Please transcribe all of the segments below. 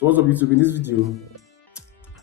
So what's up YouTube? In this video,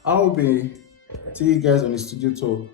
I'll be taking you guys on a studio tour.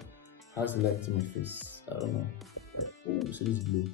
How's the light to my face? I don't know. Oh, see this blue.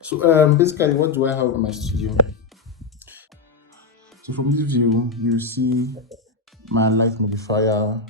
So basically what do I have in my studio? So from this view, you see my light modifier,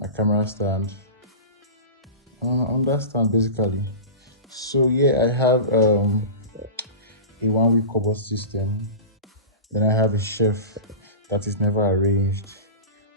my camera stand, on that stand basically. So yeah, I have a one-way cupboard system. Then I have a shelf that is never arranged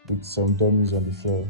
with some dummies on the floor.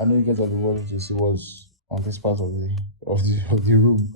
I know you guys are worried to see what's on this part of the room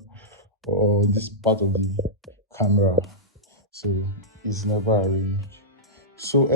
or this part of the camera. So it's never arranged. So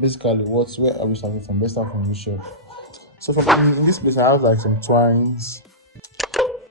basically where are we starting from? Let's start from the shelf. So from in this place I have like some twines,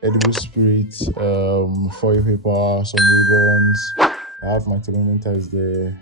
edible spirits, foil paper, some ribbons. I have my thermometers there.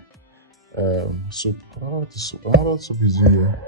Soap. How about soap is here?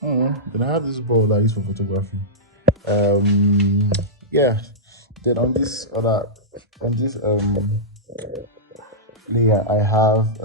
Then I have this bowl that I use for photography. Um, yeah. Then on this layer, I have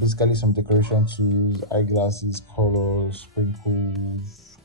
basically some decoration tools, eyeglasses, colors, sprinkles,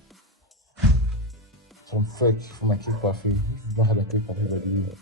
some fake for my cake parfait. If you don't have a cake parfait, by the way,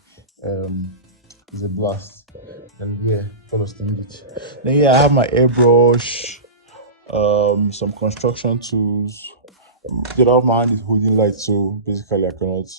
it's a blast. Then yeah, colors to it. Then yeah, I have my airbrush, some construction tools. The other my hand is holding light, so basically I cannot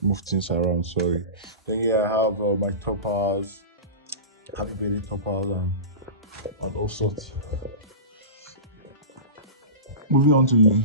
move things around. Sorry. Then yeah, I have my toppers, happy birthday toppers, and all sorts. Moving on to the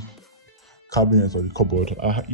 cabinet or the cupboard. I have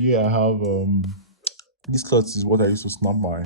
this cloth is what I use to snap my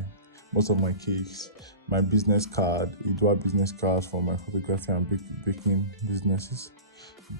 most of my cakes. My business card, a dual business card for my photography and baking businesses.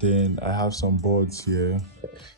Then I have some boards here.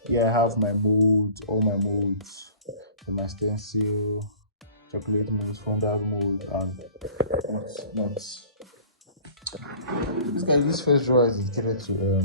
Yeah, I have my molds, all my molds, so my stencil, chocolate mold, fondant mold, and what's this first drawer is dedicated to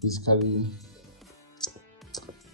basically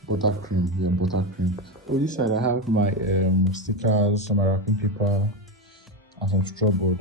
buttercream. Yeah, buttercream. On this side I have my stickers, some wrapping paper, and some straw board.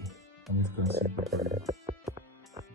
I don't know if you can see properly.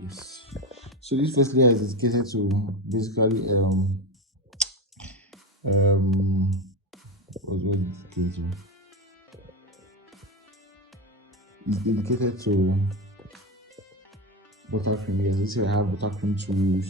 Yes. So this first layer is dedicated to basically um what's it dedicated to? It's dedicated to buttercream. Yes, this here I have buttercream tools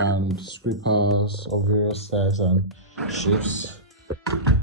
and scrapers of various sizes and shapes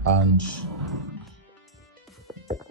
and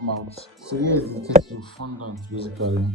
mounts. So here it's dedicated to fondant basically.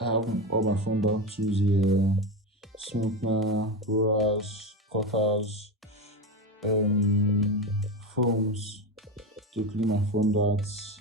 I have all my fondant tools here, smoother, rollers, cutters, foams to clean my fondants,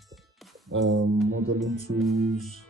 modeling tools,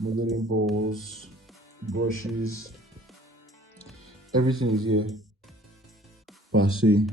modeling balls, brushes, everything is here. Per se,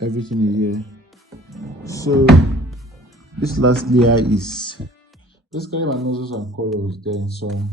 everything is here. So this last layer is basically my noses and colors, then some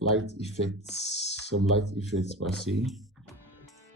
light effects per se.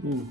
Ooh,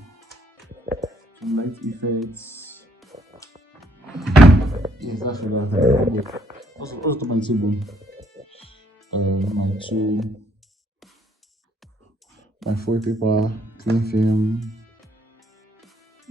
some light effects. Yes, that's what I have. Also my table. My tool, my foil paper, clean film,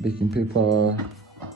baking paper,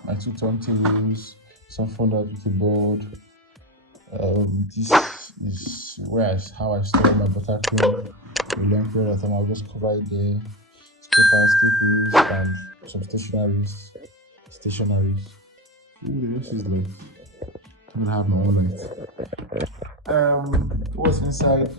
my two turntables, some fondant with a board. This is how I store my buttercream. A long period of time, I'll just cover it there. Scrapers, staples, and some stationaries. Ooh, this is like I'm gonna have my own light. What's inside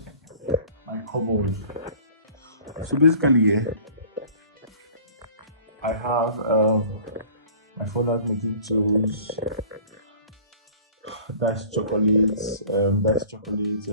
my cupboard? So basically, yeah, I have my fondant making tools. That's chocolates. That's chocolate.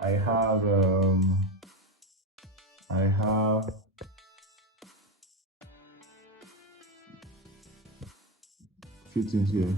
I have I have few things here.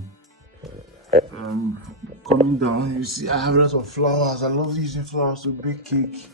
Coming down, you see, I have lots of flowers. I love using flowers to bake cake.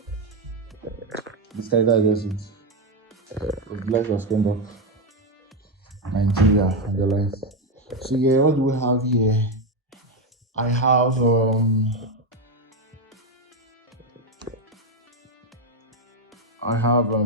This guy, that's just it. The life was kind of Nigeria and the life. So yeah, what do we have here? I have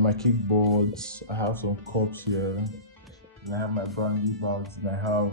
my kickboards. I have some cups here, and I have my brandy bags, and I have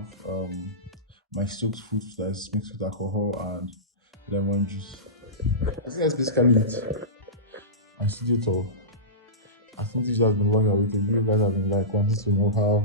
my soaked fruit that's mixed with alcohol and lemon juice. I think that's basically it. My studio tour. I think this has been long awaited. You guys have been like wanting to know how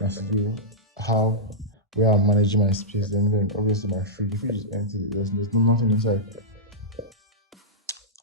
my studio, how where I'm managing my space. Then obviously my fridge. The fridge is empty. There's nothing inside.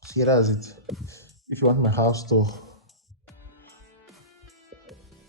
So yeah, that's it. If you want my house tour,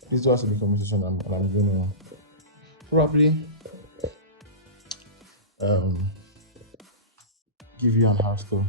please do ask in the comment section, and I'm going to probably um give you an house tour.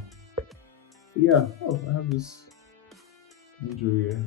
Yeah. Oh, I have this intro here.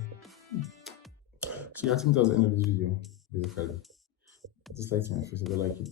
So yeah, I think that's the end of this video. Basically, just like my face. I don't like it.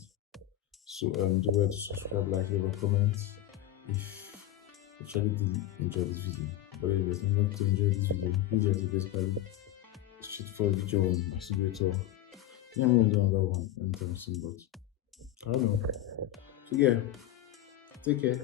So don't forget to subscribe, like, leave a comment if you actually did enjoy this video. But if there's not to enjoy this video, enjoy the basically straightforward video on my studio tour. Yeah, I'm gonna do another one anytime soon, but I don't know. So yeah, take care.